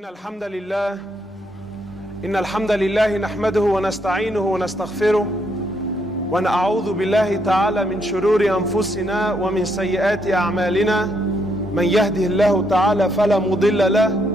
إن الحمد لله نحمده ونستعينه ونستغفره ونعوذ بالله تعالى من شرور أنفسنا ومن سيئات أعمالنا من يهده الله تعالى فلا مضل له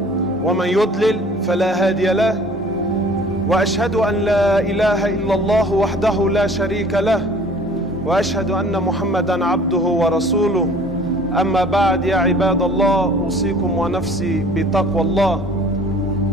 ومن يضلل فلا هادي له وأشهد أن لا إله إلا الله وحده لا شريك له وأشهد أن محمدا عبده ورسوله أما بعد يا عباد الله أوصيكم ونفسي بتقوى الله.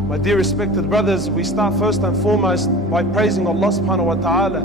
My dear respected brothers, we start first and foremost by praising Allah subhanahu wa ta'ala,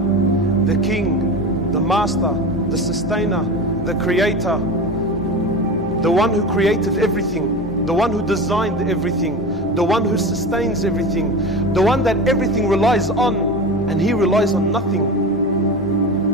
the King, the Master, the Sustainer, the Creator, the one who created everything, the one who designed everything, the one who sustains everything, the one that everything relies on and He relies on nothing.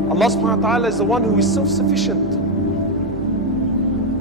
Allah subhanahu wa ta'ala is the one who is self-sufficient.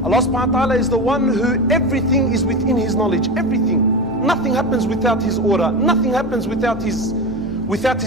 Allah subhanahu wa ta'ala is the one who everything is within His knowledge, everything. Nothing happens without His order. Nothing happens without His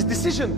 decision.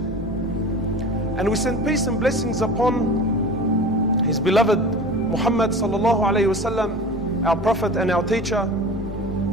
And we send peace and blessings upon His beloved Muhammad sallallahu alayhi wasallam, our Prophet and our teacher.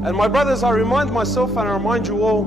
And my brothers, I remind myself and I remind you all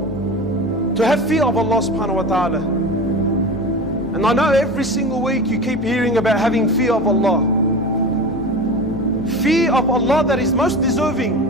to have fear of Allah subhanahu wa ta'ala. And I know every single week you keep hearing about having fear of Allah. Fear of Allah that is most deserving.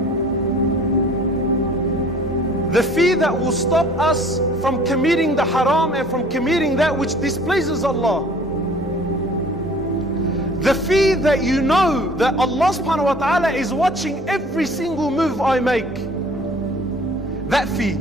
The fear that will stop us from committing the haram and from committing that which displeases Allah. The fear that you know that Allah subhanahu wa ta'ala is watching every single move I make. That fear.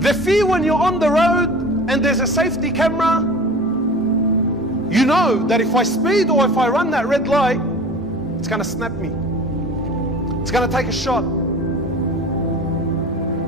The fear when you're on the road and there's a safety camera, you know that if I speed or if I run that red light, it's going to snap me. It's going to take a shot.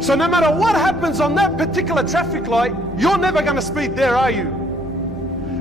So no matter what happens on that particular traffic light, you're never going to speed there, are you?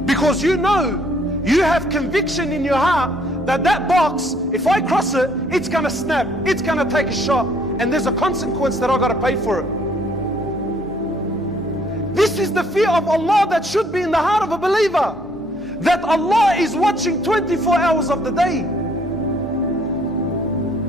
Because you know, you have conviction in your heart that that box, if I cross it, it's going to snap, it's going to take a shot, and there's a consequence that I've got to pay for it. This is the fear of Allah that should be in the heart of a believer. That Allah is watching 24 hours of the day.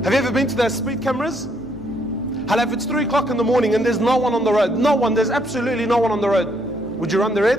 Have you ever been to those speed cameras? Hell, if it's 3 o'clock in the morning and there's no one on the road, no one, there's absolutely no one on the road, would you run the red?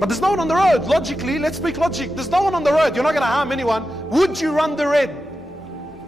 But there's no one on the road. Logically, let's speak logic. There's no one on the road. You're not going to harm anyone. Would you run the red?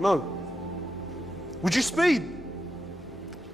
No. Would you speed?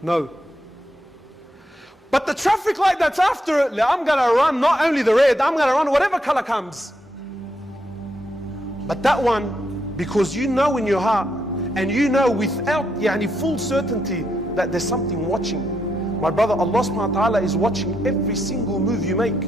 No. But the traffic light that's after it, I'm going to run not only the red, I'm going to run whatever color comes. But that one, because you know in your heart, and you know without full certainty that there's something watching. My brother, Allah subhanahu wa ta'ala is watching every single move you make.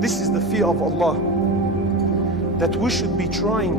This is the fear of Allah that we should be trying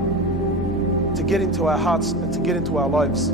to get into our hearts and to get into our lives.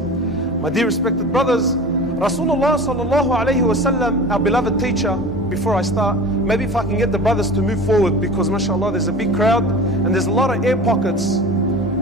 My dear respected brothers, Rasulullah sallallahu alayhi wasallam, our beloved teacher, before I start, maybe if I can get the brothers to move forward, because mashallah there's a big crowd and there's a lot of air pockets.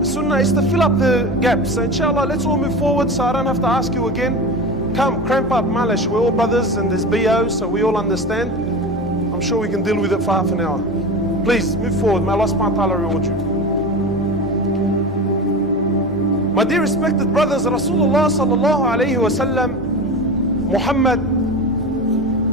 Sunnah is to fill up the gaps. So inshallah, let's all move forward so I don't have to ask you again. Come, cramp up, malish. We're all brothers and there's BO, so we all understand. I'm sure we can deal with it for half an hour. Please, move forward. May Allah subhanahu wa ta'ala reward you. My dear respected brothers, Rasulullah sallallahu alayhi wa sallam, Muhammad,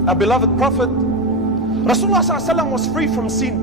our beloved Prophet, Rasulullah sallallahu alayhi wa sallam was free from sin.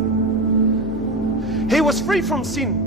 He was free from sin.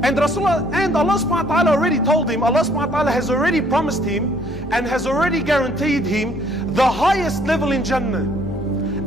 And Rasulullah and Allah subhanahu wa ta'ala already told him, Allah subhanahu wa ta'ala has already promised him and has already guaranteed him the highest level in Jannah.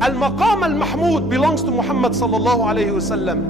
Al-Maqam al-Mahmud belongs to Muhammad sallallahu alayhi wa sallam.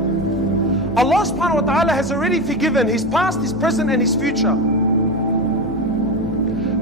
Allah subhanahu wa ta'ala has already forgiven his past, his present and his future.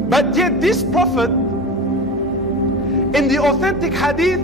But yet this Prophet, in the authentic hadith,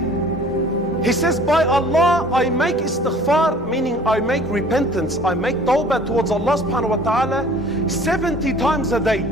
he says, by Allah, I make istighfar, meaning I make repentance, I make tawbah towards Allah subhanahu wa ta'ala 70 times a day.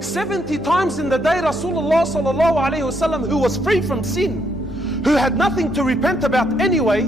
70 times in the day, Rasulullah sallallahu alayhi wasallam, who was free from sin, who had nothing to repent about anyway,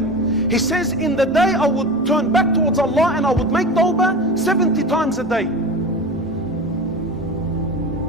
he says, in the day I would turn back towards Allah and I would make tawbah 70 times a day.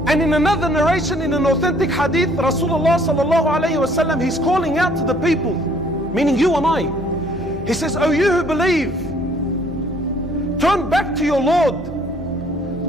And in another narration, in an authentic hadith, Rasulullah sallallahu alayhi wasallam, he's calling out to the people, meaning you and I. He says, "O you who believe, turn back to your Lord.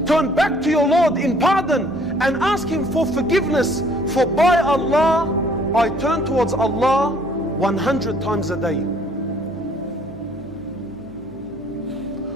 Turn back to your Lord in pardon and ask Him for forgiveness. For by Allah, I turn towards Allah 100 times a day."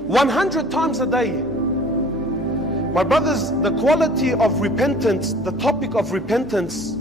100 times a day. My brothers, the quality of repentance, the topic of repentance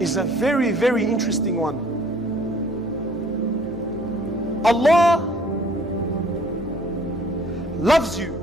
is a very, very interesting one. Allah loves you.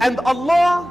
And Allah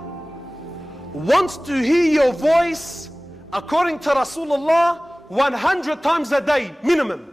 wants to hear your voice, according to Rasulullah, 100 times a day, minimum.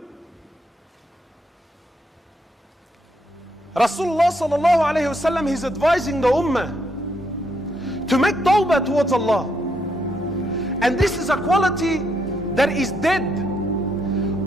Rasulullah sallallahu alayhi wa sallam, he's advising the ummah to make tawbah towards Allah. And this is a quality that is dead.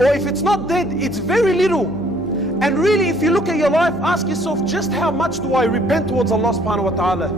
Or if it's not dead, it's very little. And really, if you look at your life, ask yourself, just how much do I repent towards Allah subhanahu wa ta'ala?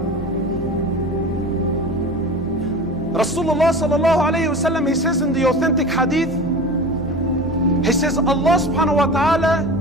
Rasulullah sallallahu alayhi wa sallam, he says in the authentic hadith, he says, Allah subhanahu wa ta'ala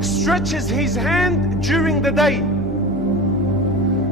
stretches His hand during the day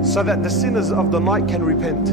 so that the sinners of the night can repent.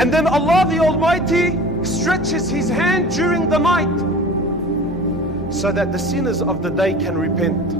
And then Allah the Almighty stretches His hand during the night so that the sinners of the day can repent.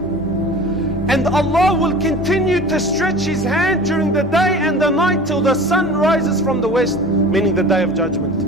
And Allah will continue to stretch His hand during the day and the night till the sun rises from the west, meaning the day of judgment.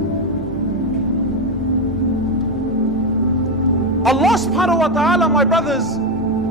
Allah subhanahu wa ta'ala, my brothers,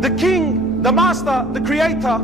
the King, the Master, the Creator,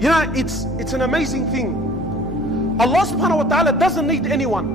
you know, it's an amazing thing. Allah subhanahu wa ta'ala doesn't need anyone.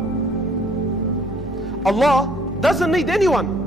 Allah doesn't need anyone.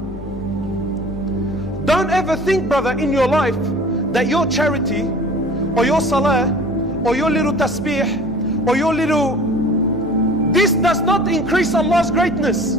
Don't ever think, brother, in your life that your charity or your salah or your little tasbih or your little, this does not increase Allah's greatness.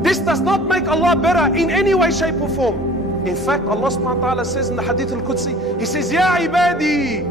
This does not make Allah better in any way, shape or form. In fact, Allah subhanahu wa ta'ala says in the Hadith al-Qudsi, He says, Ya ibadi.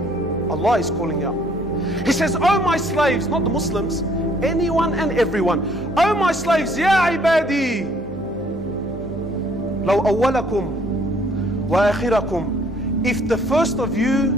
Allah is calling out. He says, "Oh my slaves," not the Muslims, anyone and everyone. "Oh my slaves, Ya ibadi. Law awwalakum wa akhirakum." If the first of you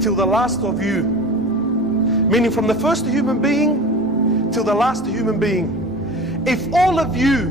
till the last of you, meaning from the first human being till the last human being, if all of you,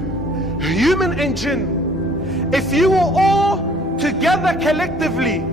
human and jinn, if you were all together collectively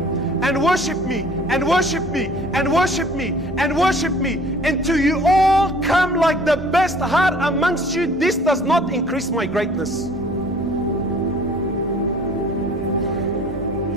and worship me, and worship me, and worship me, and worship me, until you all come like the best heart amongst you, this does not increase my greatness.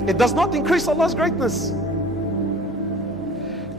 It does not increase Allah's greatness.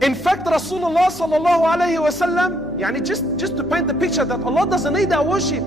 In fact, Rasulullah sallallahu alayhi wa sallam, just to paint the picture that Allah doesn't need our worship.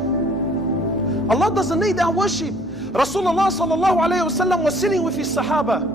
Allah doesn't need our worship. Rasulullah sallallahu alayhi wa sallam was sitting with his Sahaba.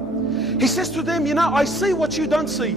He says to them, you know, I see what you don't see.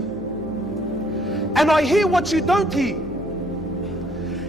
And I hear what you don't hear.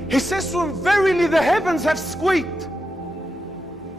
He says to them, verily the heavens have squeaked.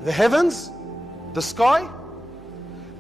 The heavens, the sky,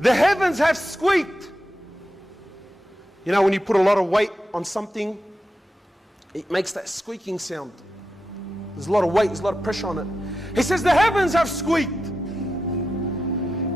the heavens have squeaked. You know, when you put a lot of weight on something, it makes that squeaking sound. There's a lot of weight, there's a lot of pressure on it. He says, the heavens have squeaked.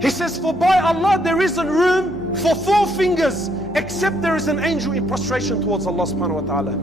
He says, for by Allah there isn't room for 4 fingers, except there is an angel in prostration towards Allah subhanahu wa ta'ala.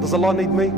Does Allah need me?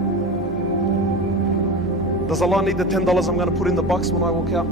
Does Allah need the $10 I'm going to put in the box when I walk out?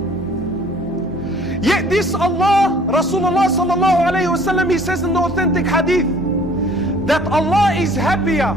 Yet this Allah, Rasulullah sallallahu alayhi wa sallam, he says in the authentic hadith that Allah is happier.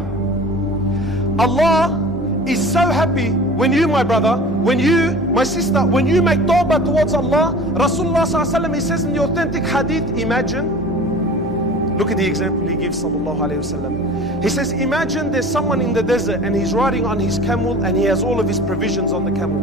Allah is so happy when you, my brother, when you, my sister, when you make tawbah towards Allah. Rasulullah sallallahu alayhi wa sallam, he says in the authentic hadith, imagine, look at the example he gives sallallahu alayhi wa sallam. He says, imagine there's someone in the desert and he's riding on his camel and he has all of his provisions on the camel.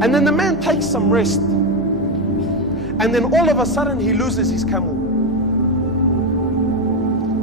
And then the man takes some rest. And then all of a sudden he loses his camel.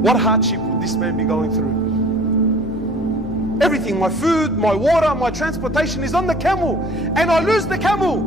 What hardship would this man be going through? Everything, my food, my water, my transportation is on the camel. And I lose the camel.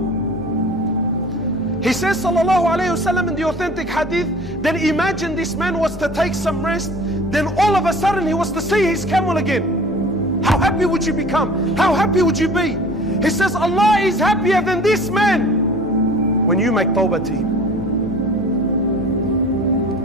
He says, sallallahu alayhi wa sallam, in the authentic hadith, then imagine this man was to take some rest. then all of a sudden he was to see his camel again. How happy would you become? How happy would you be? He says, Allah is happier than this man when you make tawbah to him.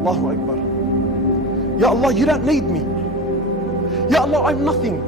Allahu Akbar. Ya Allah, you don't need me. Ya Allah, I'm nothing.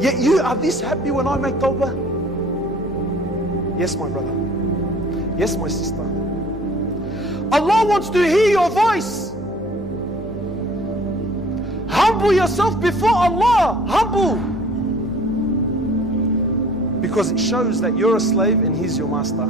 Yet you are this happy when I make tawbah? Yes, my brother. Yes, my sister. Allah wants to hear your voice. Humble yourself before Allah. Humble. Because it shows that you're a slave and He's your master.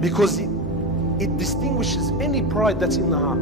Because it distinguishes any pride that's in the heart.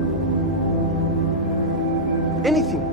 Anything.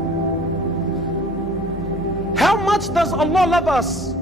How much does Allah love us?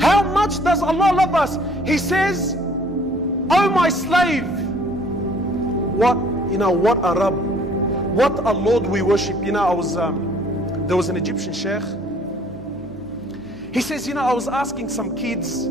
How much does Allah love us? He says, oh my slave, what a Rabb, what a Lord we worship. There was an Egyptian Shaykh. He says, I was asking some kids,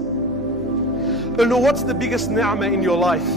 what's the biggest ni'mah in your life?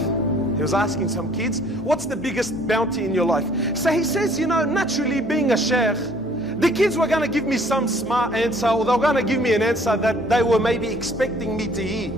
He was asking some kids, what's the biggest bounty in your life? So he says, naturally being a Shaykh, the kids were going to give me some smart answer, or they were going to give me an answer that they were maybe expecting me to hear.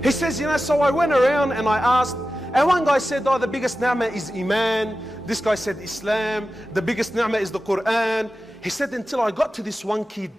He says, so I went around and I asked, and one guy said, the biggest ni'mah is Iman. This guy said Islam. The biggest ni'mah is the Quran. He said, until I got to this one kid.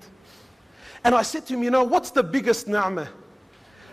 And I said to him, what's the biggest ni'mah?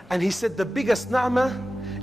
And he said, the biggest ni'mah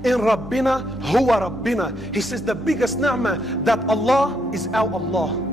in Rabbina huwa Rabbina. He says, the biggest ni'mah that Allah is our Allah.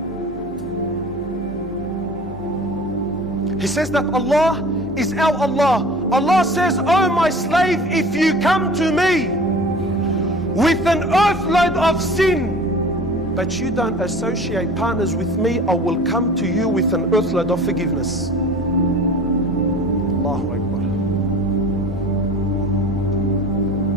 He says that Allah is our Allah. Allah says, oh my slave, if you come to me with an earthload of sin, but you don't associate partners with me, I will come to you with an earthload of forgiveness. Allahu Akbar.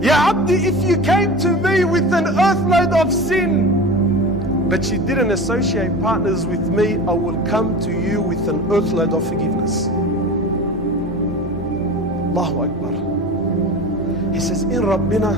Ya Abdi, if you came to me with an earthload of sin, but you didn't associate partners with me, I will come to you with an earthload of forgiveness. Allahu Akbar. He says, in Rabbina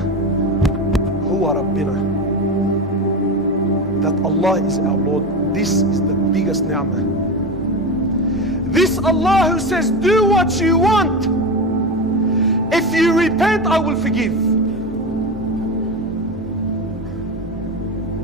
huwa Rabbina. That Allah is our Lord. This is the biggest ni'mah. This Allah who says, do what you want. If you repent, I will forgive.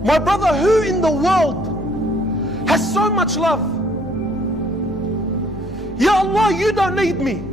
My brother, who in the world has so much love? Ya Allah, you don't need me.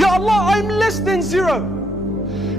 Ya Allah, I'm less than zero.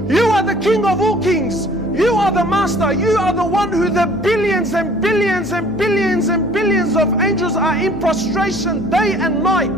You are the King of all kings. You are the Master. You are the one who the billions and billions and billions and billions of angels are in prostration day and night.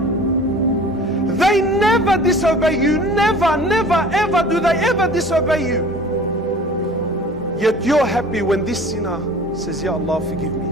They never disobey you. Never, never, ever do they ever disobey you. Yet you're happy when this sinner says, Ya Allah, forgive me.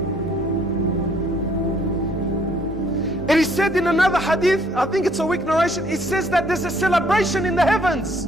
It is said in another hadith, I think it's a weak narration, it says that there's a celebration in the heavens.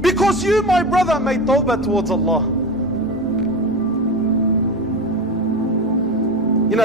Because you, my brother, made tawbah towards Allah.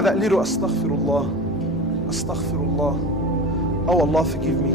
That little astaghfirullah, astaghfirullah. Oh Allah, forgive me.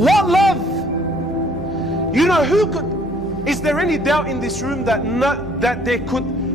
What love! Who could... Is there any doubt in this room that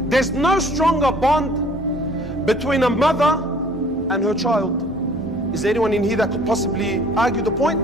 there's no stronger bond between a mother and her child? Is there anyone in here that could possibly argue the point?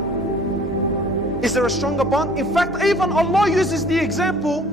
Is there a stronger bond? In fact, even Allah uses the example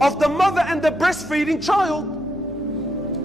of the mother and the breastfeeding child.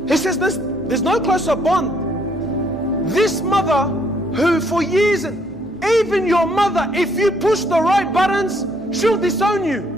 He says there's no closer bond. This mother who for years, even your mother, if you push the right buttons, she'll disown you.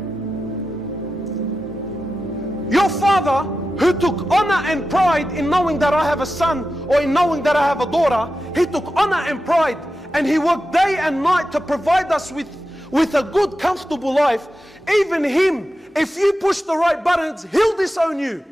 Your father, who took honor and pride in knowing that I have a son or in knowing that I have a daughter, he took honor and pride and he worked day and night to provide us with a good, comfortable life. Even him, if you push the right buttons, he'll disown you.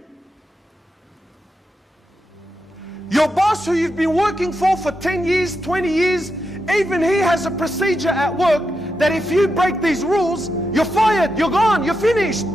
Your boss who you've been working for 10 years, 20 years, even he has a procedure at work that if you break these rules, you're fired, you're gone, you're finished.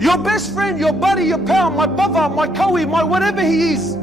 Your best friend, your buddy, your pal, my brother, my Kowi, my whatever he is,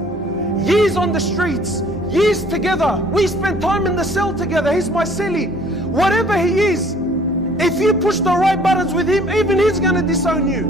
years on the streets, years together, we spend time in the cell together, he's my silly, whatever he is, If you push the right buttons with him, even he's going to disown you.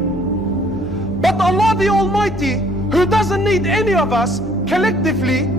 But Allah the Almighty, who doesn't need any of us collectively,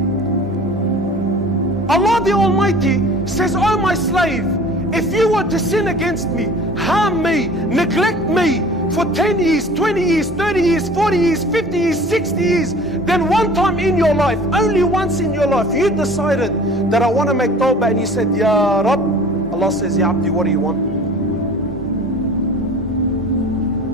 Allah the Almighty says, oh my slave, if you were to sin against me, harm me, neglect me for 10 years, 20 years, 30 years, 40 years, 50 years, 60 years, then one time in your life, only once in your life, you decided that I want to make tawbah, and you said, Ya Rab, Allah says, Ya Abdi, what do you want?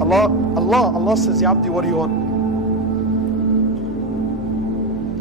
Allah says, Ya Abdi, what do you want?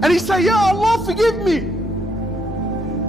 And he says, Ya Allah, forgive me.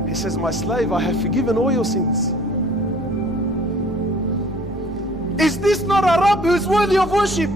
He says, my slave, I have forgiven all your sins. Is this not a Rabb who's worthy of worship?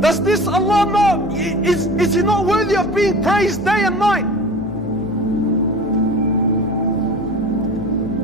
Does this Allah not, is he not worthy of being praised day and night?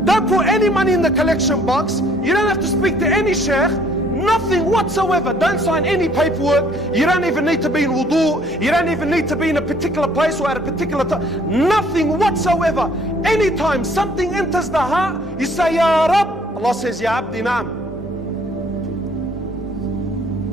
Don't put any money in the collection box. You don't have to speak to any Shaykh. Nothing whatsoever. Don't sign any paperwork. You don't even need to be in wudu. You don't even need to be in a particular place or at a particular time. Nothing whatsoever. Anytime something enters the heart, you say, Ya Rab. Allah says, Ya Abdi, Naam.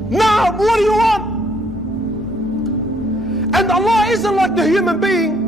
Naam, what do you want? And Allah isn't like the human being.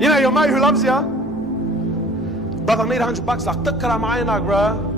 You know your mate who loves you. Brother, I need $100. Like, تقرأ معانا, bro.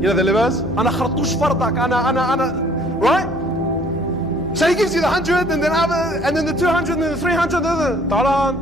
You know the livers? أنا خرطوش فرطك. أنا. Right? So he gives you the 100, and then the 200, and then the 300. تعال.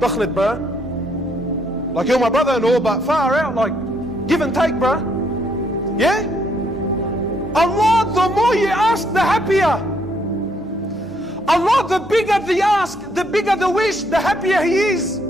تخلط, bro. Like, you're my brother and all, but far out. Like, give and take, bro. Yeah? Allah, the more you ask, the happier. Allah, the bigger the ask, the bigger the wish, the happier he is.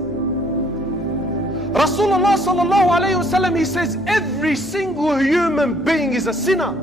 Rasulullah sallallahu alayhi wa sallam, he says, every single human being is a sinner.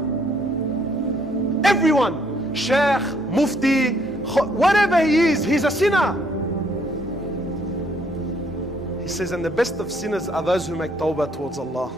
Everyone. Shaykh, Mufti, whatever he is, he's a sinner. He says, and the best of sinners are those who make tawbah towards Allah.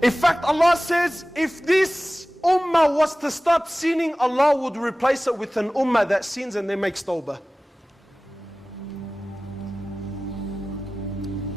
In fact, Allah says, if this ummah was to stop sinning, Allah would replace it with an ummah that sins and then makes tawbah.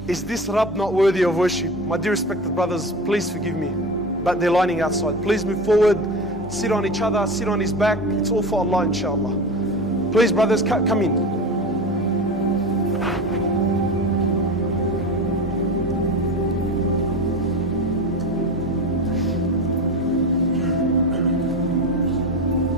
Is this Rabb not worthy of worship? My dear respected brothers, please forgive me, but they're lining outside. Please move forward, sit on each other, sit on his back. It's all for Allah, inshallah. Please, brothers, come in.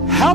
How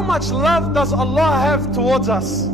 much love does Allah have towards us?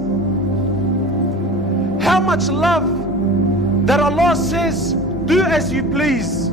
How much love that Allah says, do as you please,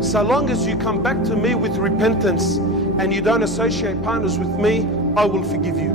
so long as you come back to me with repentance and you don't associate partners with me, I will forgive you.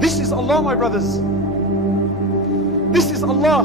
This is Allah, my brothers. This is Allah.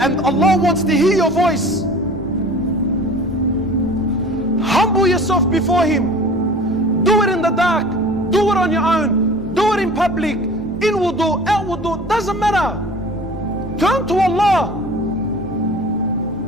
And Allah wants to hear your voice. Humble yourself before Him. Do it in the dark. Do it on your own. Do it in public. In wudu, out wudu, doesn't matter. Turn to Allah.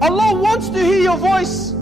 Allah wants to hear your voice.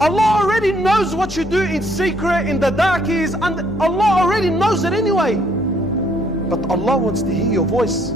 Allah already knows what you do in secret, in the dark. And Allah already knows it anyway. But Allah wants to hear your voice.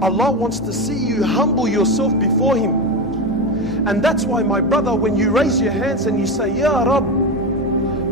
Allah wants to see you humble yourself before Him. And that's why, my brother, when you raise your hands and you say, Ya Rab,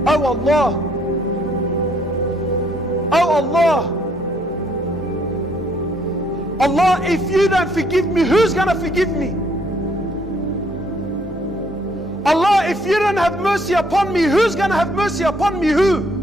oh Allah, oh Allah, Allah, if you don't forgive me, who's going to forgive me? Allah, if you don't have mercy upon me, who's going to have mercy upon me? Who?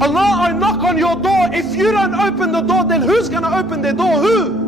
Allah, I knock on your door. If you don't open the door, then who's going to open the door? Who?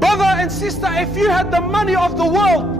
Brother and sister, if you had the money of the world,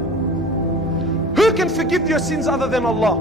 who can forgive your sins other than Allah?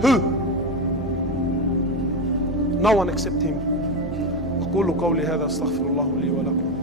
Who? No one except Him. أقول قولي هذا أستغفر الله لي ولكم.